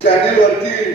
चॅनेलवरती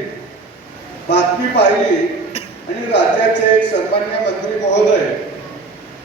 बातमी पाहिली आणि राज्याचे एक सन्मान्य मंत्री महोदय,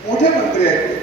मोठे मंत्री आहेत,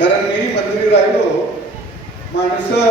कारण मी मंत्री राहिलो, माणसं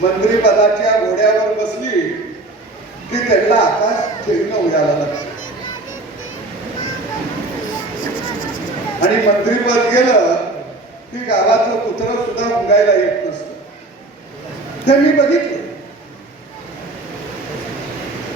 मंत्रिपदाच्या घोड्यावर बसली की त्यांना आकाश ठेवणं उडायला लागतं आणि मंत्रीपद गेलं की गावातलं कुत्रं सुद्धा मुंगायला येत नसतं. हे मी बघितलं.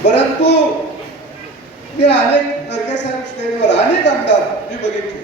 परंतु मी अनेक नरकेसाहेब स्टेजवर अनेक आमदार मी बघितले,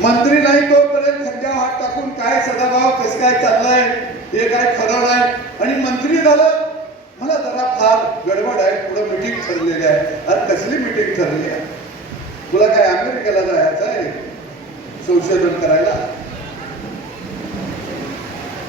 मंत्री नाही तोपर्यंत खंजाव हात टाकून काय सदाभाव कसं काय चाललंय हे काय खरं नाही, आणि मंत्री झालं मला जरा फार गडबड आहे, पुढे मीटिंग ठरलेली आहे. अरे कसली मीटिंग ठरली आहे? तुला काय अमेरिकेला जायचं आहे संशोधन करायला?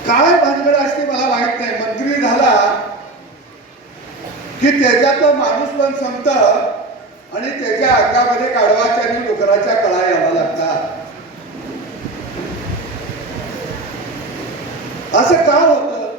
काय भानगड असते मला माहित नाही. मंत्री झाला की त्याच्यातलं माणूस पण संपत आणि त्याच्या अंगामध्ये गाढवाच्या आणि डुकराच्या कळा यायला लागतात. असं का होतं?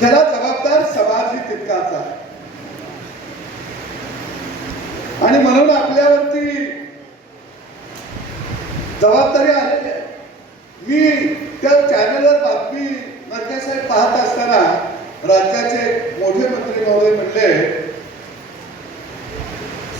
त्याला जबाबदार समाजही तितकाच आहे आणि म्हणून आपल्यावरती जबाबदारी आलेली आहे. मी त्या चॅनलवर बातमी नरकेसाहेब पाहत असताना राज्याचे मोठे मंत्री महोदय म्हणले,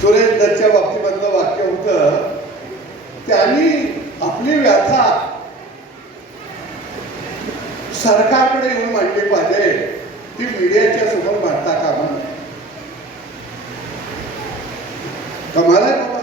सुरेश दत्तच्या बाबतीमधलं वाक्य होतं, त्यांनी आपली व्याथा सरकारकडे येऊन मांडली पाहिजे, ती मीडियाच्या समोर मांडता कामा नये. कमाल आहे बाबा.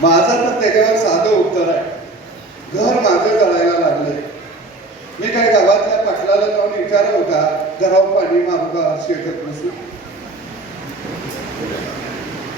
माझं तर त्याच्यावर साधं उत्तर आहे, घर माझं जळायला लागलंय. मी काय गावातल्या पाटलाला जाऊन विचारलं होता, घरावर पाणी मारू का शेतात नसून?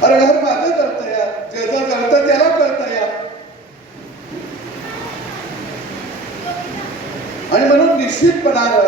अरे घर माझं जळतं या, ज्याचं जळतं त्याला कळतं या. आणि म्हणून निश्चितपणानं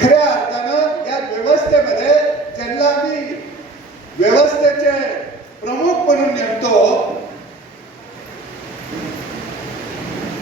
खऱ्या अर्थानं या व्यवस्थेमध्ये ज्यांना मी व्यवस्थेचे प्रमुख म्हणून नेमतो,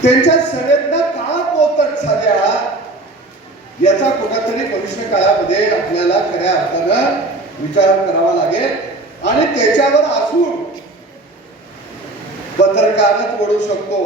त्यांच्या संवेदना का पोतट झाल्या याचा कुठेतरी भविष्य काळामध्ये आपल्याला खऱ्या अर्थानं विचार करावा लागेल आणि त्याच्यावर असून पत्रकारच ओढू शकतो.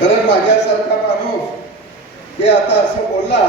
कारण माझ्यासारखा माणूस हे आता असं बोलला,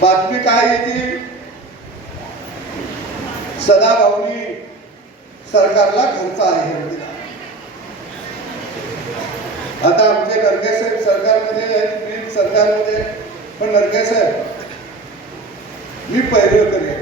बातमी काय येते, सदाभाऊनी सरकारला घरचा आहे दिला. आता आमचे नरकेसाहेब सरकारमध्ये आहेत, मी सरकारमध्ये, पण नरकेसाहेब मी पैरं करेन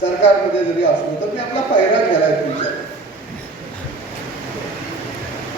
सरकारमध्ये जरी असलो तर मी आपला पैरा घ्यायला तुमच्या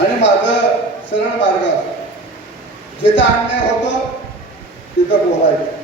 आणि माझं सरळ मार्ग असतो. जिथं अन्याय होतो तिथं बोलायचं.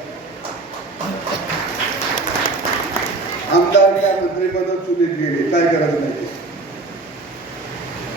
आमदार या मंत्रीपद चुलीत गेले, काय गरज नाही.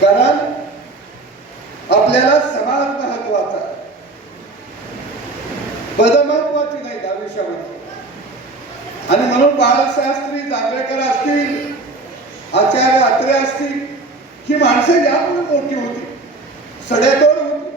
कारण आपल्याला समाज महत्वाचा, पद महत्वाची नाही आयुष्यामध्ये. आणि म्हणून बाळशास्त्री जांभेकर असतील, आचार्य अत्रे असतील, ही माणसं यामुळे मोठी होती, सडेतोड होती.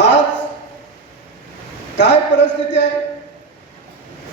आज काय परिस्थिती आहे?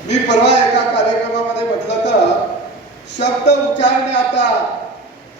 मी परवा एका कार्यक्रमामध्ये म्हटलं तर शब्द उच्चारणे आता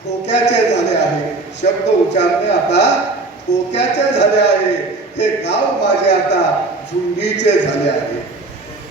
धोक्याचे झाले आहे. शब्द उच्चारणे आता धोक्याचे झाले आहे. हे गाव माझे आता झुंडीचे झाले आहे.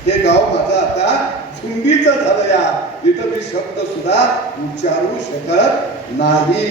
हे गाव माझं आता झुंडीचं झालं. या इथं मी शब्द सुद्धा उच्चारू शकत नाही.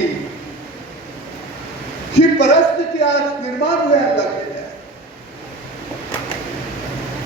ही परिस्थिती आज निर्माण व्हायला लागलेली आहे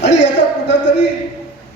आणि याचा कुठेतरी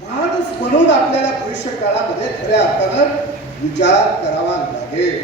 माणूस म्हणून आपल्याला भविष्य काळामध्ये खऱ्या अर्थानं विचार करावा लागेल.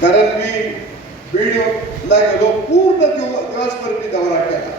कारण मी बीडला गेलो, पूर्ण दिवसभर मी दौरा केला,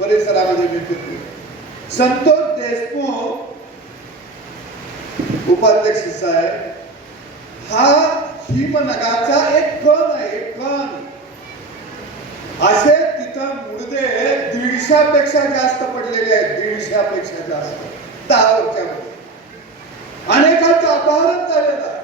परिसरामध्ये मी फिरलो. संतोष देशमुख उपाध्यक्ष साहेब हा हिमनगाचा एक कण आहे, एक कण. असे तिथं मुडदे 150पेक्षा जास्त पडलेले आहेत, 150पेक्षा जास्त 10 वर्षामध्ये. अनेकांचं अपहरण झालेलं आहे.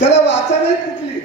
त्याला वाचा नाही कुठली.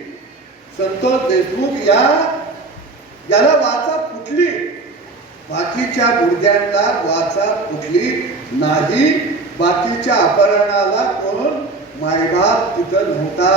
संतोष देशमुख याला वाचा कुठली. बाकीच्या गुडघ्यांना वाचा कुठली नाही. बाकीच्या अपहरणाला कोण मायबाप तिथं नव्हता.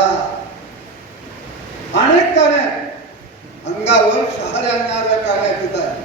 अनेक कान्या अंगावर शहार आणणाऱ्या कान्या तिथं.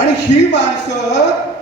आणि ही माणसं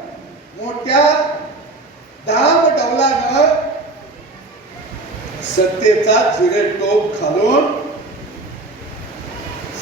मोठ्या दाब डवलानं सत्तेचा चिरेटोप घालून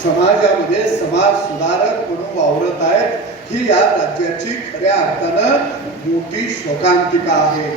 समाजामध्ये समाज सुधारक म्हणून वावरत आहेत. ही या राज्याची खऱ्या अर्थानं मोठी शोकांतिका आहे.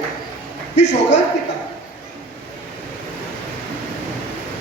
ही शोकांतिका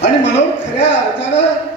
आणि म्हणून खऱ्या अर्थानं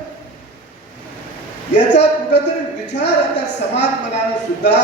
याचा कुठेतरी विचार आता समाज मनानं सुद्धा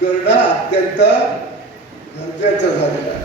करणं अत्यंत गरजेचं झालेलं आहे.